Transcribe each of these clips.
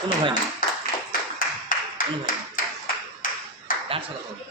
কোনো ভয় নেই, কোনো ভয় নেই, ডান্স কথা বলবো।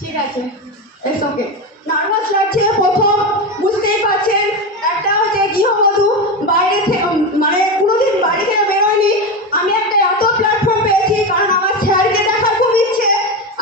ঠিক আছে, ইটস ওকে। নার্ভাস লাগছে প্রথম, বুঝতেই পারছেন। একটা হচ্ছে গৃহবধূ, বাইরে থেকে মানে কোনোদিন বাড়ি থেকে বেরোয়নি। আমি একটা এত প্ল্যাটফর্ম পেয়েছি কারণ আমার স্যারকে দেখার খুব ইচ্ছে।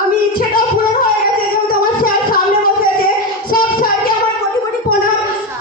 আমি ইচ্ছেটাও পূরণ হয়ে গেছে, যেহেতু আমার স্যার সামনে বসে আছে। সব স্যারকে আমার কোটি কোটি প্রণাম।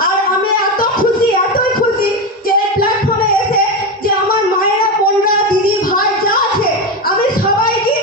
আর আমি এত খুশি, এতই খুশি যে প্ল্যাটফর্মে এসে যে আমার মায়েরা, বোনরা, দিদি, ভাই যা আছে আমি সবাইকে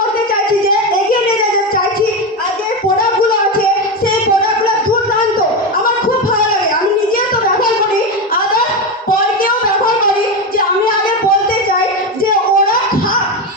করতে চাইছি, যে এগিয়ে নিয়ে যেতে চাইছি। আর যে প্রোডাক্টগুলো আছে সেই প্রোডাক্টগুলো দুর্দান্ত, আমার খুব ভালো লাগে। আমি নিজেও তো ব্যবহার করি, আদার্স পরকেও ব্যবহার করি। যে আমি আগে বলতে চাই যে ওরা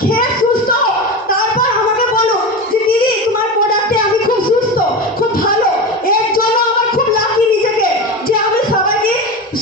খেয়ে সুস্থ হোক, তারপর আমাকে বলো যে দিদি তোমার প্রোডাক্টে আমি খুব সুস্থ, খুব ভালো। এর জন্য আমার খুব লাকি নিজেকে যে আমি সবাইকে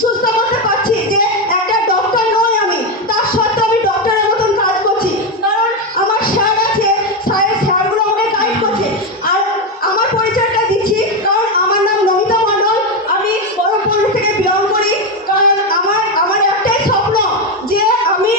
সুস্থ করতে পারছি। যে একটা ডক্টর নই আমি, তার সত্ত্বেও আমি ডক্টরের মতন কাজ করছি, কারণ আমার স্যার আছে, স্যারগুলো আমাকে গাইড করছে। আর আমার পরিচয়টা দিচ্ছি, কারণ আমার নাম নমিতা মণ্ডল, আমি বহরমপুর থেকে বিলং করি। কারণ আমার একটাই স্বপ্ন যে আমি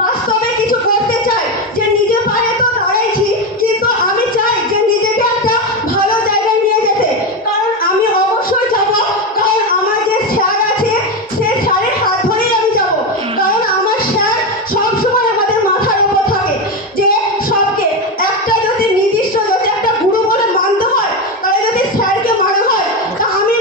বাস্তবে কিছু করতে চাই। যে নিজে পায়ে তো দাঁড়াইছি, কিন্তু আমি চাই যে নিজেকে একটা ভালো জায়গায় নিয়ে যেতে। কারণ আমি অবশ্যই যাব, কারণ আমার যে স্যার আছে সে স্যারের হাত ধরেই আমি যাব। কারণ আমার স্যার সবসময় আমাদের মাথার উপর থাকে। যে সবকে একটা যদি নির্দিষ্ট যদি একটা গুরু বলে মানতে হয়, তাহলে যদি স্যারকে মানা হয়, তা আমি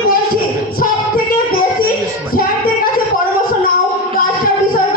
বলছি সব থেকে বেশি স্যারদের কাছে পরামর্শ নাও, কাজটার বিষয়ে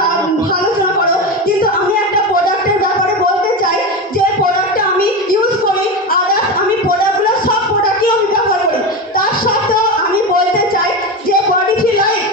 আলোচনা করো। কিন্তু আমি একটা প্রোডাক্টের ব্যাপারে বলতে চাই, যে প্রোডাক্টটা আমি ইউজ করি, আদার্স আমি প্রোডাক্টগুলো সব প্রোডাক্টই আমি ব্যবহার করি। তার সত্ত্বেও আমি বলতে চাই যে বডি ফি লাইফ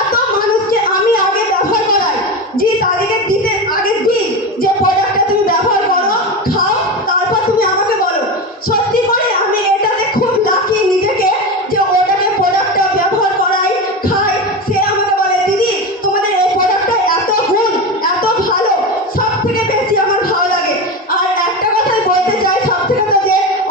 এত মানুষকে আমি আগে ব্যবহার করাই, যে তাদেরকে দিতে আগে দিই যে প্রোডাক্টটা তুমি ব্যবহার করো, খাও, তারপর তুমি আমাকে বলো। সত্যি করে আমি এটাতে খুব লাকি নিজেকে, যে ওটাকে প্রোডাক্টটা ব্যবহার করাই, খাই, সে আমাকে বলে দিদি তোমাদের এই প্রোডাক্টটা এত গুণ, এত ভালো, সব থেকে বেশি আমার ভালো লাগে। আর একটা কথাই বলতে চাই, সব থেকে তো যে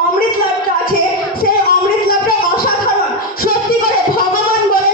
অমৃত লাভটা আছে, সেই অমৃত লাভটা অসাধারণ। সত্যি করে ভগবান বলে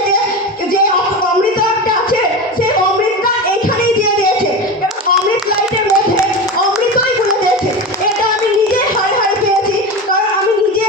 যে অমৃত লাভটা আছে, সেই অমৃতটা এইখানেই দিয়ে দিয়েছে। এবং অমৃত লাইটের মধ্যে অমৃতই বলে দিয়েছে। এটা আমি নিজে হাড়ে হাড়ে পেয়েছি, কারণ আমি নিজে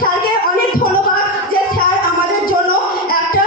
স্যারকে অনেক ধন্যবাদ যে স্যার আমাদের জন্য একটা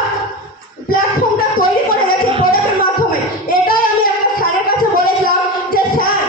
প্ল্যাটফর্মটা তৈরি করে গেছে প্রোডাক্টের মাধ্যমে। এটাই আমি একটা স্যারের কাছে বলেছিলাম যে স্যার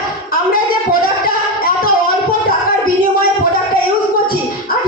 আমরা যে প্রোডাক্টটা এত অল্প টাকার বিনিময়ে প্রোডাক্টটা ইউজ করছি আর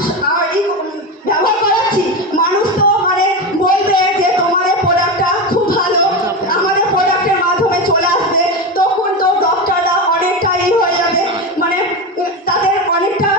ব্যবহার করাচ্ছি, মানুষ তো মানে বলবে যে তোমাদের প্রোডাক্টটা খুব ভালো, আমাদের প্রোডাক্টের মাধ্যমে চলে আসবে, তখন তো ডক্টররা অনেকটা হয়ে যাবে, মানে তাদের অনেকটা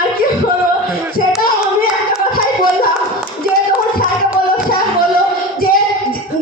আর কি বলবো। সেটা আমি একটা কথাই বললাম, যে তখন স্যারকে বললো, স্যার বললো যে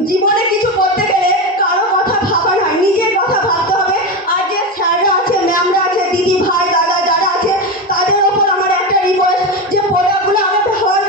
জীবনে কিছু করতে গেলে কারো কথা ভাবা নয়, নিজের কথা ভাবতে হবে। আর যে স্যাররা আছে, ম্যামরা আছে, দিদি, ভাই, দাদা যারা আছে, তাদের ওপর আমার একটা রিকোয়েস্ট যে প্রোডাক্টগুলো আগে ব্যবহার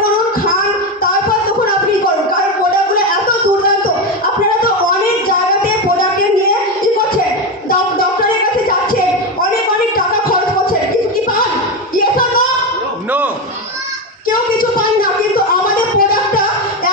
করুন, খান, তারপর তখন আপনি করুন। কারণ প্রোডাক্টগুলো এত দুর্দান্ত, আপনারা তো অনেক জায়গাতে প্রোডাক্টে নিয়ে করছেন, ডক্টরের কাছে যাচ্ছেন, অনেক অনেক টাকা খরচ করছেন, কিছু কি পান? Yes or no? কেউ কিছু পান না। কিন্তু আমাদের প্রোডাক্টটা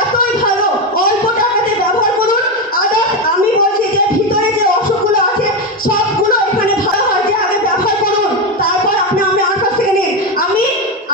এতই ভালো, অল্প টাকাতে ব্যবহার করুন। আদার্স আমি বলছি যে ভিতরে যে অসুখগুলো আছে সবগুলো এখানে ভালো হয়, যে আগে ব্যবহার করুন, তারপর আপনি আমার কাছ থেকে নিন।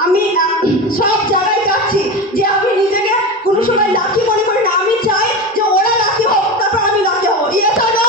আমি সব জায়গায় যাচ্ছি, যে আমি নিজেকে কোনো সময় লাকি মনে করি না। আমি চাই যে ওরা লাকি হোক, তারপর আমি লাকি হবো। Yes or no?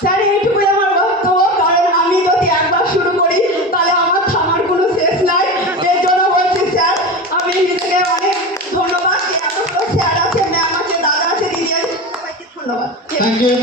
স্যার এইটুকুই আমার বক্তব্য, কারণ আমি যদি একবার শুরু করি তাহলে আমার থামার কোনো শেষ নাই। এর জন্য বলছি স্যার আমি নিজেকে অনেক ধন্যবাদ যে এতগুলো স্যার আছে, ম্যাম আছে, দাদা আছে, দিদি আছে, সবাইকে ধন্যবাদ।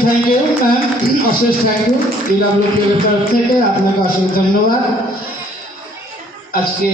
থ্যাংক ইউ ম্যাম, অশেষ থ্যাংক ইউ। ডিডব্লিউপির তরফ থেকে আপনাকে অশেষ ধন্যবাদ। আজকে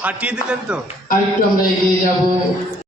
ফাটিয়ে দিলেন তো। আরেকটু আমরা এগিয়ে যাব।